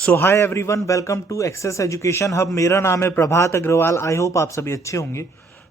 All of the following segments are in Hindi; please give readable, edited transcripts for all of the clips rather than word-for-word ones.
So hi everyone, welcome to access education hub. मेरा नाम है प्रभात अग्रवाल। आई होप आप सभी अच्छे होंगे।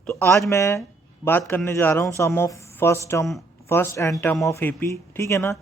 तो आज मैं बात करने जा रहा हूँ sum of first and term of AP. ठीक है ना।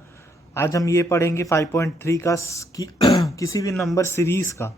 आज हम ये पढ़ेंगे 5.3 का किसी भी नंबर सीरीज का,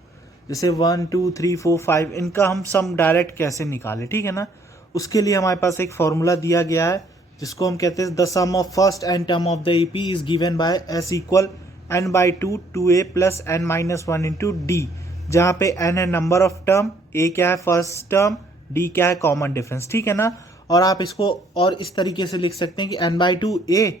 जैसे 1 2 3 4 5, इनका हम सम डायरेक्ट कैसे निकालें। ठीक है ना। उसके लिए हमारे पास एक फॉर्मूला दिया गया है जिसको हम कहते हैं the sum of first and term of the AP is given by S equal n by two two a plus n minus one into d, जहाँ पे n है नंबर ऑफ टर्म, a क्या है फर्स्ट टर्म, d क्या है कॉमन डिफरेंस। ठीक है ना। और आप इसको और इस तरीके से लिख सकते हैं कि n बाई टू ए,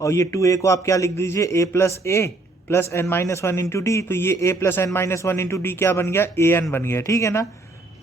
और ये 2a को आप क्या लिख दीजिए a plus n minus one into d. तो ये a plus n minus one into d क्या बन गया, an बन गया। ठीक है ना।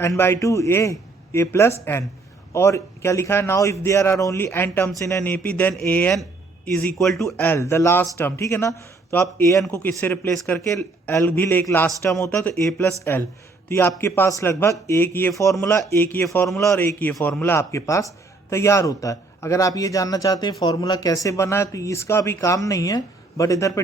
n by two a plus n, और क्या लिखा है, now if there are only n terms in an AP then an is equal to l the last term. ठीक है ना। तो आप an को किससे रिप्लेस करके l भी ले, एक लास्ट टर्म होता है तो a प्लस l। तो ये आपके पास लगभग एक ये फॉर्मूला, एक ये फॉर्मूला और एक ये फॉर्मूला आपके पास तैयार होता है। अगर आप ये जानना चाहते हैं फॉर्मूला कैसे बना है तो इसका अभी काम नहीं है, बट इधर पे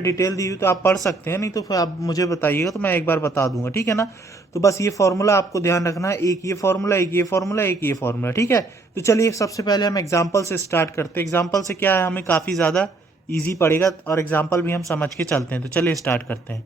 डिटेल दी हुई तो आप पढ़ सकते हैं, नहीं तो फिर आप मुझे बताइएगा तो मैं एक बार बता दूंगा। ठीक है ना। तो बस ये फॉर्मूला आपको ध्यान रखना है, एक ये फॉर्मूला, एक ये फॉर्मूला, एक ये फॉर्मूला। ठीक है। तो चलिए सबसे पहले हम एग्जाम्पल से स्टार्ट करते हैं। एग्जाम्पल से क्या है, हमें काफ़ी ज़्यादा ईजी पड़ेगा और एग्जाम्पल भी हम समझ के चलते हैं। तो चलिए स्टार्ट करते हैं।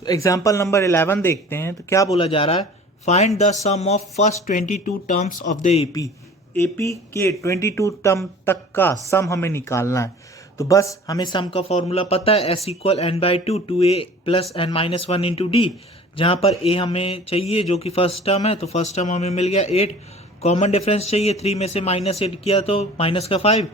तो एग्जाम्पल नंबर 11 देखते हैं। तो क्या बोला जा रहा है, find the sum of first 22 terms of the AP. AP के 22 टर्म तक का सम हमें निकालना है। तो बस हमें सम का फॉर्मूला पता है, S equal n by two two a plus n minus one into d, जहाँ पर ए हमें चाहिए जो कि फर्स्ट टर्म है, तो फर्स्ट टर्म हमें मिल गया 8। कॉमन डिफरेंस चाहिए, 3 में से -8 किया तो माइनस का 5,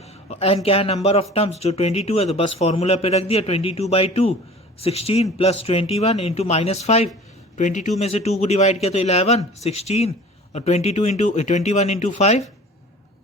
और एन क्या है नंबर ऑफ टर्म्स जो 22 है, तो बस फॉर्मूला पे रख दिया 22 बाई टू 16 प्लस 21 इंटू -5। 22 में से 2 को डिवाइड किया तो 11, 16 और 22 इंटू 21 इंटू 5।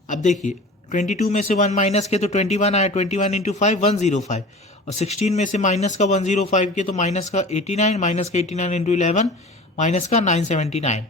अब देखिए 22 में से 1 माइनस किया तो 21 आया, 21 इंटू 5 105, और 16 में से माइनस का 105 किया तो माइनस का 89, माइनस का 89 इंटू 11 माइनस का 979।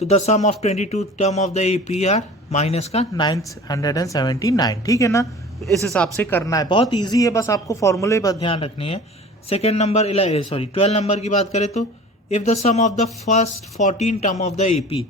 तो the sum of 22 term of the AP are minus का 979। ठीक है ना। तो इस हिसाब से करना है, बहुत इजी है, बस आपको फॉर्मूले पर ध्यान रखनी है। सेकेंड नंबर 12 नंबर की बात करें तो if the sum of the first 14 term of the AP,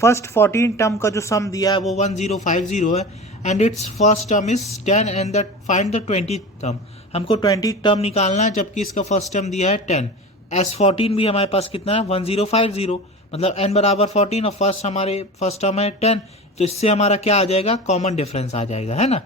first 14 term का जो सम दिया है वो 1050 है, and its first term is 10 and that find the 20 term. हमको 20 टर्म निकालना है जबकि इसका फर्स्ट टर्म दिया है 10। S14 भी हमारे पास कितना है 1050, मतलब n बराबर 14 और फर्स्ट टर्म है 10, तो इससे हमारा क्या आ जाएगा, कॉमन डिफरेंस आ जाएगा, है ना।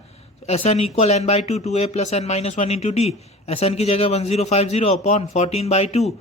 S n equal n by two two a plus n minus one into d, S n की जगह 1050 upon 14 by two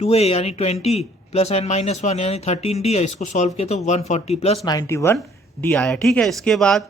two a यानी 20 प्लस एन माइनस वन यानी 13 डी है। इसको सॉल्व किया तो 140 प्लस 91 डी आया। ठीक है। इसके बाद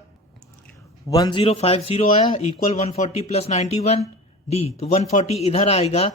1050 आया इक्वल 140 प्लस 91 डी, तो 140 इधर आएगा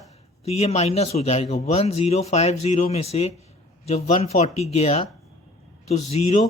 तो ये माइनस हो जाएगा। 1050 में से जब 140 गया तो 0,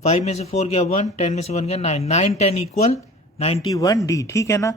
5 में से 4 गया 1, 10 में से 1 गया 9, 9 10 इक्वल 91 डी। ठीक है ना।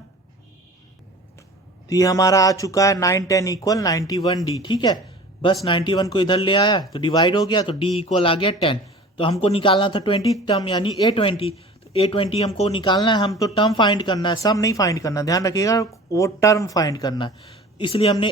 तो ये हमारा आ चुका है 9 10 इक्वल 91 डी। ठीक है। बस 91 को इधर ले आया तो डिवाइड हो गया तो डी इक्वल आ गया 10। तो हमको निकालना था 20 टर्म यानी A20, तो A20 हमको निकालना है, हम तो टर्म फाइंड करना है, सम नहीं फाइंड करना, ध्यान रखिएगा, वो टर्म फाइंड करना है। इसलिए हमने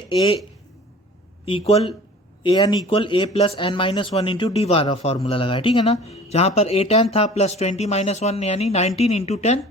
an equal a plus n minus one into d वाला फॉर्मूला लगाया। ठीक है ना। जहाँ पर A10 था प्लस 20 माइनस वन यानी 19 इंटू 10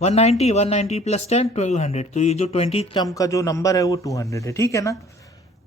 190, 190 प्लस 10 200, तो ये जो 20 टर्म का जो नंबर है वो 200 है। ठीक है ना।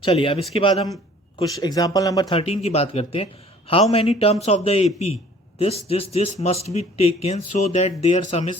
चलिए अब इसके बाद हम कुछ एग्जाम्पल नंबर 13 की बात करते हैं। How many terms of the AP this must be taken so that their sum is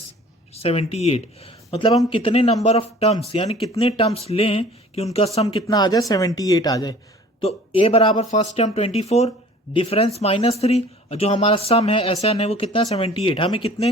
78। मतलब हम कितने नंबर ऑफ टर्म्स यानी कितने टर्म्स लें कि उनका सम कितना आ जाए, 78 आ जाए। तो a बराबर फर्स्ट टर्म 24, डिफरेंस -3, और जो हमारा सम है SN है वो कितना 78। हमें कितने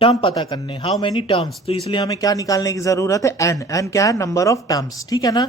टर्म पता करने, हाउ मेनी टर्म्स, तो इसलिए हमें क्या निकालने की जरूरत है, n क्या है नंबर ऑफ टर्म्स। ठीक है ना।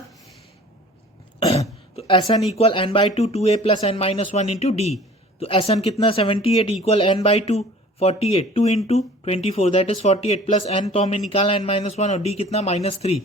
तो SN equal n by two two a plus n minus one into d, तो SN कितना 78 equal n by two 48, 2 into 24 that is 48 plus n तो हमें निकाला n माइनस वन, और d कितना -3।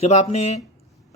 जब आपने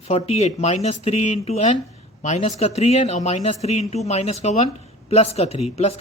48 -3 इंटू n, माइनस का 3n और -3 इंटू माइनस का 1 प्लस का 3 प्लस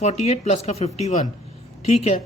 48 प्लस का 51। ठीक है।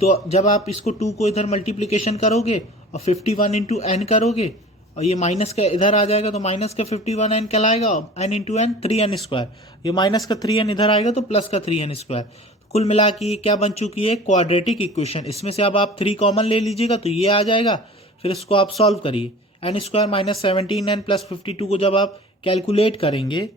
तो जब आप इसको 2 को इधर मल्टीप्लीकेशन करोगे और 51 इंटू n करोगे और ये माइनस का इधर आ जाएगा तो माइनस का 51n कहलाएगा, n into n 3n square, ये माइनस का 3n इधर आएगा तो प्लस का 3n स्क्वायर। कुल मिला के ये क्या बन चुकी है, क्वाड्रेटिक इक्वेशन। इसमें से अब आप 3 कॉमन ले लीजिएगा तो ये आ जाएगा, फिर इसको आप सॉल्व करिए। N square minus 17n plus 52 को जब आप कैलकुलेट करेंगे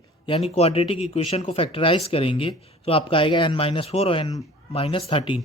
यानी क्वाड्रेटिक इक्वेशन को फैक्टराइज करेंगे तो आपका आएगा n-4 और n-13,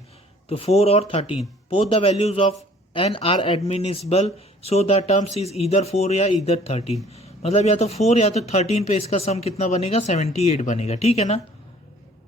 तो 4 और 13 both the values of n are admissible so the terms is either 4 या ईदर 13, मतलब या तो 4 या तो 13 पे इसका सम कितना बनेगा, 78 बनेगा। ठीक है ना।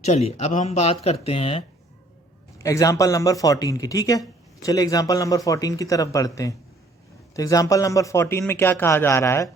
चलिए अब हम बात करते हैं एग्जाम्पल नंबर 14 की। ठीक है, चलिए एग्जाम्पल नंबर 14 की तरफ बढ़ते हैं। तो एग्जाम्पल नंबर 14 में क्या कहा जा रहा है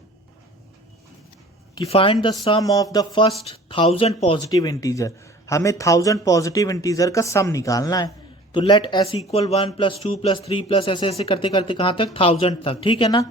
कि find the sum of the first 1000 positive integer. हमें 1000 पॉजिटिव इंटीजर का सम निकालना है। तो let S equal 1 plus 2 plus 3 plus ऐसे ऐसे करते करते कहाँ तक, 1000 तक। ठीक है ना,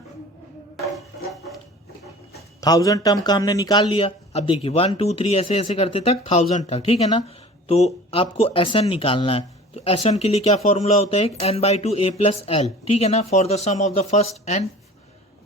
1000 टर्म का हमने निकाल लिया। अब देखिए 1 2 3 ऐसे ऐसे करते तक 1000 तक। ठीक है ना, तो आपको एस एन निकालना है। तो एस एन के लिए क्या फॉर्मूला होता है, n/2 a प्लस एल। ठीक है ना, for the sum of the first n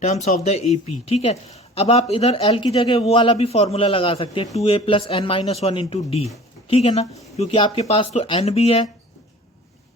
terms of the A P. ठीक है, अब आप इधर l की जगह वो वाला भी फॉर्मूला लगा सकते हैं, 2a plus n-1 into D. ठीक है ना, क्योंकि आपके पास तो n भी है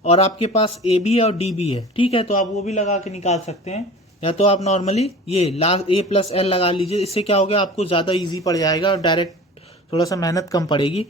और आपके पास a भी है और d भी है। ठीक है, तो आप वो भी लगा के निकाल सकते हैं, या तो आप नॉर्मली ये लास्ट a प्लस एल लगा लीजिए। इससे क्या हो गया, आपको ज़्यादा ईजी पड़ जाएगा और डायरेक्ट थोड़ा सा मेहनत कम पड़ेगी।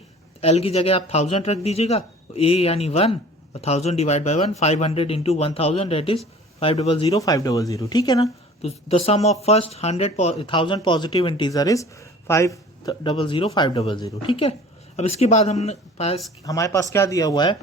l की जगह आप 1000 रख दीजिएगा, a यानी 1 और 1000 divide by 1, 500 into 1000 that is 500 500। ठीक है ना, तो the sum of first 1000 positive integer is 500 500। ठीक है, अब इसके बाद हमारे पास क्या दिया हुआ है,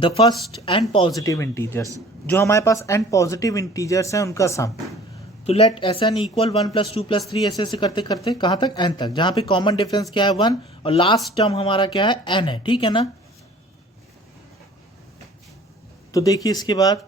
the first n positive integers. जो हमारे पास n पॉजिटिव इंटीजर्स हैं उनका सम। तो let S n equal 1 plus 2 plus 3 ऐसे ऐसे करते करते कहाँ तक, n तक, जहाँ पे कॉमन डिफरेंस क्या है 1 और लास्ट टर्म हमारा क्या है, n है। ठीक है ना, तो देखिए इसके बाद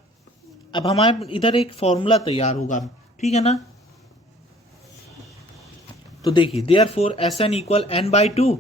अब हमारे इधर एक फॉर्मूला तैयार होगा। ठीक है ना, तो देखिए therefore S n equal n/2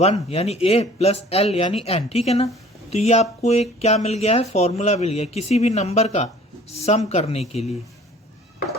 1 यानी a प्लस एल यानी n। ठीक है ना, तो ये आपको एक क्या मिल गया है, फॉर्मूला मिल गया किसी भी नंबर का सम करने के लिए।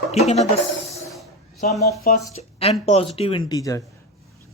ठीक है ना, the sum of first n positive integer.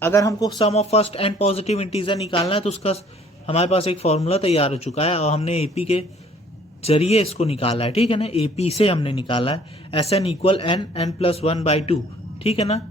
अगर हमको sum of first n positive integer निकालना है तो उसका हमारे पास एक फॉर्मूला तैयार हो चुका है और हमने एपी के जरिए इसको निकाला है। ठीक है ना, एपी से हमने निकाला है S n equal n plus 1/2। ठीक है ना,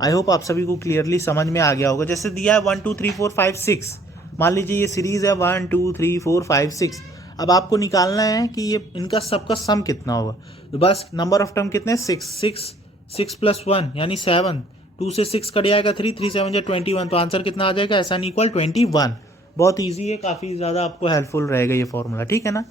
आई होप आप सभी को क्लियरली समझ में आ गया होगा। जैसे दिया है 1 2 3 4 5 6, मान लीजिए ये सीरीज है 1 2 3 4 5 6। अब आपको निकालना है कि ये इनका सबका सम कितना होगा। तो बस नंबर ऑफ टर्म कितने, 6 प्लस 1 यानी 7, 2 से 6 कट जाएगा 3, 3 7 जा 21, तो आंसर कितना आ जाएगा, एस एन इक्वल 21। बहुत ईजी है, काफ़ी ज़्यादा आपको हेल्पफुल रहेगा ये फॉर्मूला। ठीक है ना,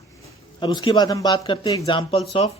अब उसके बाद हम बात करते हैं एग्जाम्पल्स ऑफ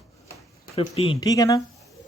15। ठीक है ना,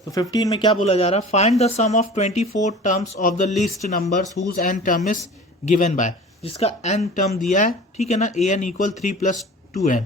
तो 15 में क्या बोला जा रहा है, find the sum of 24 terms of the least numbers whose n term is given by. जिसका एन टर्म दिया है। ठीक है ना, A N equal 3 plus 2n।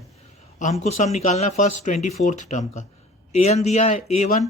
और हमको सम निकालना है फर्स्ट 24th टर्म का। ए एन दिया है A1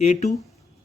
A2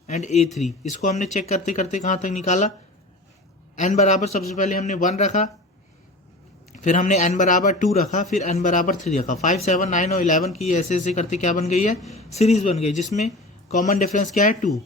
एंड A3। इसको हमने चेक करते करते कहाँ तक निकाला, n बराबर सबसे पहले हमने 1 रखा, फिर हमने n बराबर 2 रखा, फिर n बराबर 3 रखा। 5 7 9 और 11 की ऐसे ऐसे करते क्या बन गई है, सीरीज बन गई, जिसमें कॉमन डिफरेंस क्या है 2।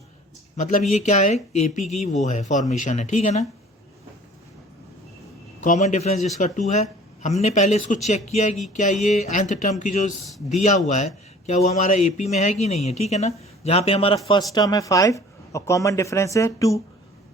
मतलब ये क्या है, एपी की वो है फॉर्मेशन है। ठीक है ना, कॉमन डिफरेंस जिसका 2 है। हमने पहले इसको चेक किया है कि क्या ये nth टर्म की जो दिया हुआ है क्या वो हमारा एपी में है कि नहीं है। ठीक है ना, जहाँ पे हमारा फर्स्ट टर्म है 5 और कॉमन डिफरेंस है 2,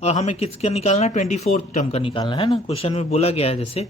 और हमें किसका निकालना है, 24th टर्म का निकालना है ना, क्वेश्चन में बोला गया है जैसे।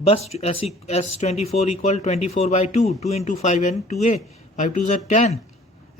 बस S24 equal 24/2, 2 into 5 and 2a, 5 2 10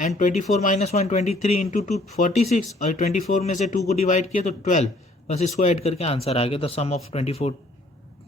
and 24 minus 1 23 into 2 46, और 24 में से 2 को डिवाइड किया तो 12। बस इसको ऐड करके आंसर आ गया। The sum of 24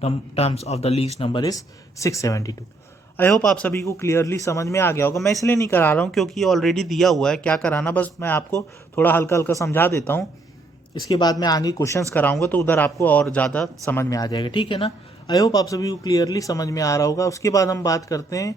terms of the least number is 672। I hope आप सभी को क्लियरली समझ में आ गया होगा। मैं इसलिए नहीं करा रहा हूँ क्योंकि ये ऑलरेडी दिया हुआ है, क्या कराना, बस मैं आपको थोड़ा हल्का हल्का समझा देता हूँ। इसके बाद मैं आगे क्वेश्चंस कराऊंगा तो उधर आपको और ज़्यादा समझ में आ जाएगा। ठीक है ना, आई होप आप सभी को क्लियरली समझ में आ रहा होगा। उसके बाद हम बात करते हैं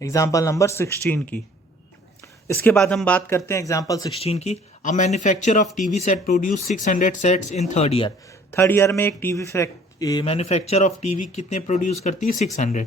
एग्जाम्पल नंबर 16 की। इसके बाद हम बात करते हैं एग्जाम्पल 16 की। अ manufacture of TV set produce 600 sets in third year. Third year में एक टीवी मैन्युफैक्चर ऑफ टीवी कितने प्रोड्यूस करती है, 600।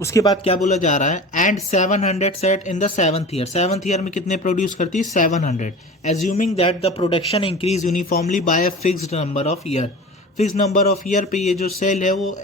उसके बाद क्या बोला जा रहा है, and 700 set in the seventh year. Seventh year में कितने प्रोड्यूस करती है, 700, assuming that the production increase uniformly by a fixed number of year. Fix number of year पे ये जो सेल है वो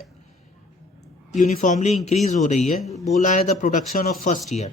यूनिफॉर्मली इंक्रीज हो रही है, बोला है the production of first year.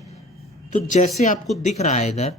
तो जैसे आपको दिख रहा है इधर,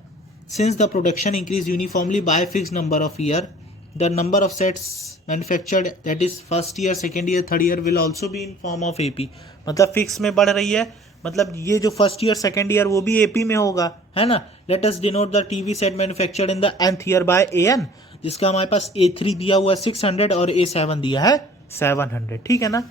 since the production increase uniformly by fix number of year, the number of sets manufactured that is first year, second year, third year will also be in form of AP. मतलब फिक्स में बढ़ रही है, मतलब ये जो फर्स्ट ईयर सेकेंड ईयर वो भी एपी में होगा, है ना। Let us denote the TV set manufactured in the nth year by n, जिसका हमारे पास A3 दिया हुआ है 600 और A7 दिया है 700, ठीक है ना।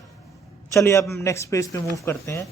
चलिए अब नेक्स्ट पेज पे मूव करते हैं।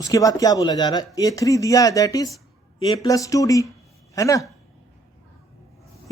उसके बाद क्या बोला जा रहा है, A3 दिया है दैट इज A+2D, है ना,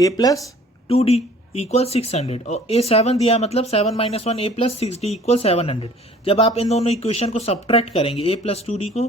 A+2D इक्वल 600, और A7 दिया मतलब 7 - 1 A+6D इक्वल 700। जब आप इन दोनों इक्वेशन को सब्ट्रैक्ट करेंगे A+2D को,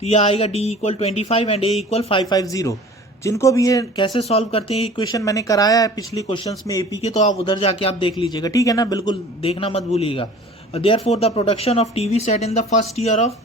तो यह आएगा D equal 25 and A equal 550। जिनको भी ये कैसे सॉल्व करते हैं इक्वेशन मैंने कराया है पिछले क्वेश्चंस में एपी के, तो आप उधर जाके आप देख लीजिएगा, ठीक है ना, बिल्कुल देखना मत भूलिएगा। Therefore the production of TV set in the first year of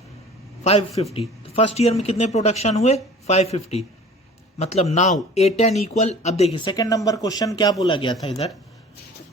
550, तो फर्स्ट ईयर में कितने प्रोडक्शन हुए, 550। मतलब नाउ A10 इक्वल, अब देखिए सेकंड नंबर क्वेश्चन क्या बोला गया था इधर,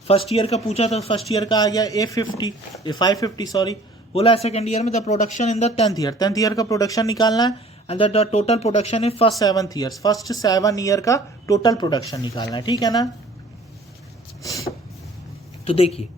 फर्स्ट ईयर का पूछा था, फर्स्ट ईयर का आ गया A550 सॉरी, बोला है सेकंड ईयर में the production in the 10th year का प्रोडक्शन निकालना है, and the total production in first 7 years, first 7 year का टोटल प्रोडक्शन निकालना है, ठीक है ना। तो देखिए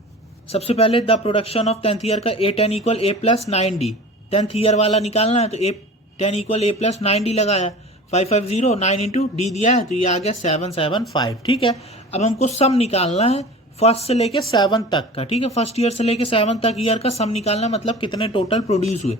सबसे पहले the production of 10th year का A10 equal A+9D, 10th year वाला निकालना है, तो A10 इक्वल A+9D लगाया, 550, 9 इंटू डी दिया है, तो ये आ गया 775, ठीक है। अब हमको सम निकालना है फर्स्ट से लेके 7 तक का, ठीक है, फर्स्ट ईयर से लेके 7 तक ईयर का सम निकालना, मतलब कितने टोटल प्रोड्यूस हुए।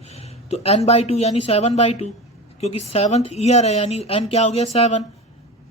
तो n/2 यानी 7/2, क्योंकि 7th ईयर है यानी n क्या हो गया 7,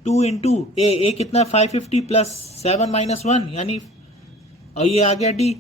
2 इंटू ए कितना 550 प्लस 7 - 1 यानी, और ये आ गया डी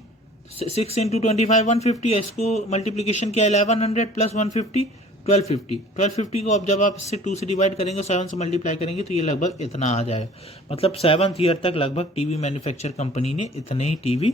6 इंटू 25 150 है, इसको मल्टीप्लीकेशन किया 1100 प्लस 150 1250 को अब जब आप इससे 2 से डिवाइड करेंगे 7 से मल्टीप्लाई करेंगे तो ये लगभग इतना आ जाएगा। मतलब 7th ईयर तक लगभग टीवी मैन्युफैक्चर कंपनी ने इतने ही टीवी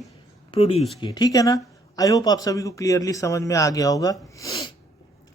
प्रोड्यूस किए, ठीक है ना। आई होप आप सभी को क्लियरली समझ में आ गया होगा।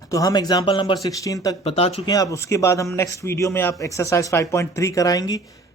तो हम एग्जाम्पल नंबर 16 तक बता चुके हैं। अब उसके बाद हम नेक्स्ट वीडियो में आप एक्सरसाइज 5.3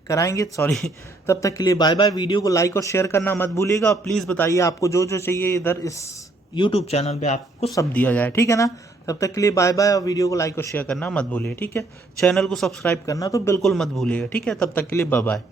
कराएंगे सॉरी। तब तक के लिए बाय बाय। वीडियो को लाइक और शेयर करना मत भूलिएगा, और प्लीज़ बताइए आपको जो जो चाहिए इधर इस यूट्यूब चैनल पे आपको सब दिया जाए, ठीक है ना। तब तक के लिए बाय बाय, और वीडियो को लाइक और शेयर करना मत भूलिए, ठीक है। चैनल को सब्सक्राइब करना तो बिल्कुल मत भूलिएगा, ठीक है। तब तक के लिए बाय बाय।